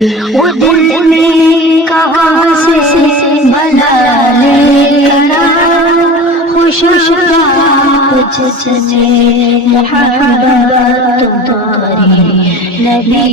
وہ دل میں کہاں سے بھلا لے کر خوش جس نے محبت تمہاری نبی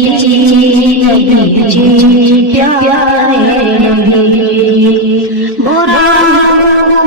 جی پیارے نبی برا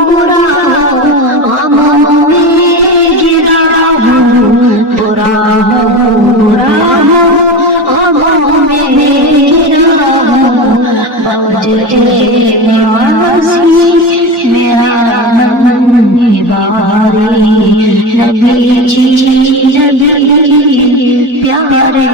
برا غموں میں گرا ہوں برا برا غموں میں نبی جی نبی پیارے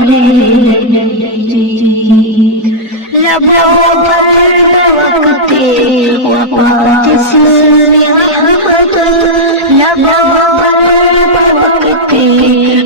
لبوں پر وقتے وفات سے احمد لبوں پر وقتے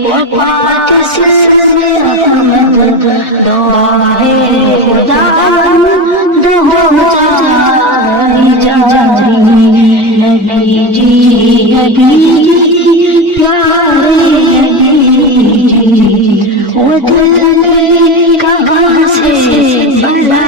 وفات سے احمد دعا ہے خدا نبی جی نبی پیارے نبی وہ دل میں کہاں سے بھلا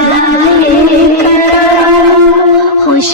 لے کر خوش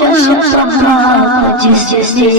جس سے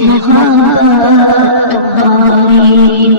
محبت تمہاری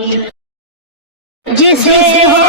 جسے ہو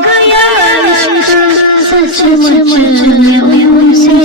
گیا سچ مچ سے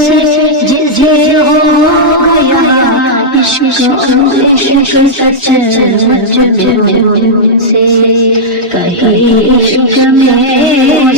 جسے ہو گیا عشق سچ مچ سے کہیں عشق میں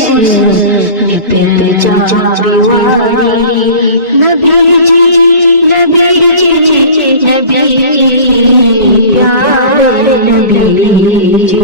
پہ جا بیواری نبی جی نبی پیارے نبی جی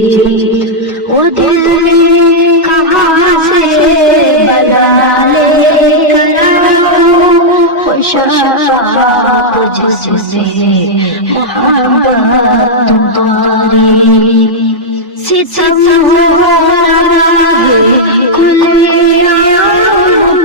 وہ دل میں کہاں سے بلا لے کر خوش جس سے محبت تمہاری ستم ہو رہا ہے کل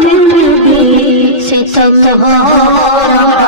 دل بھی ستم ہو رہا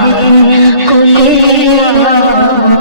ہے کل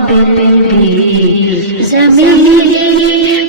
دل بھی زمین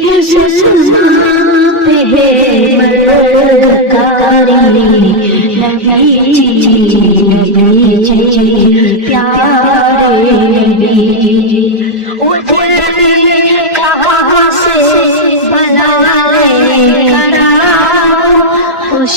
مسلمان پہ مرگ کاری نبی جی پیارے نبی وہ دل میں کہاں سے بلا لے کر خوش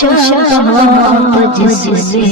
جس سے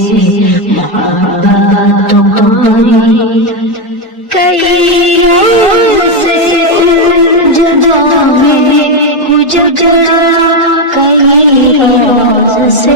محبت تمہاری کئی سے جدا میں گزرا کئی سے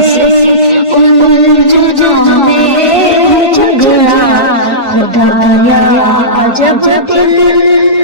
جدا میں جگڑا خدایا عجب دل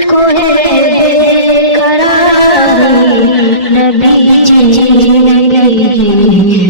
کو ہے بے قراری نبی جی نبی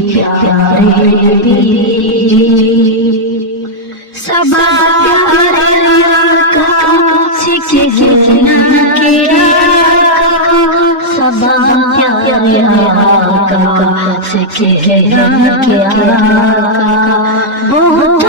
پیارے نبی سبا پیارے آقا سکھنا کے سبا پیارے آقا سکھنا کے بہت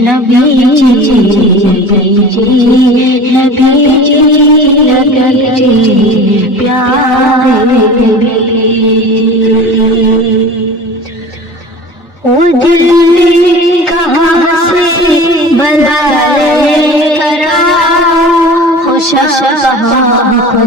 نبی جی نبی جی پیارے نبی وہ دل میں کہاں سے بلا لے کر خوش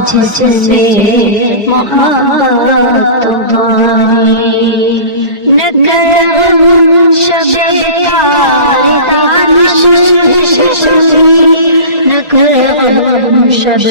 جس سے محبت تمہاری نگر شب شب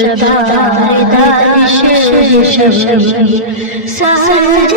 دانش سحر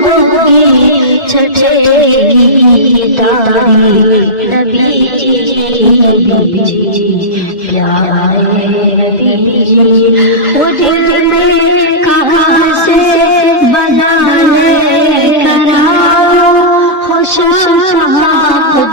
ہوگی چھٹے تاری نبی جی پیارے نبی جی وہ دل میں کہاں سے بلا لے کر خوش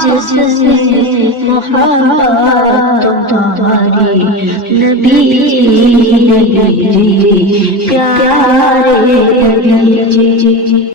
جس سے محبت تمہاری نبی جی پیارے نبی جی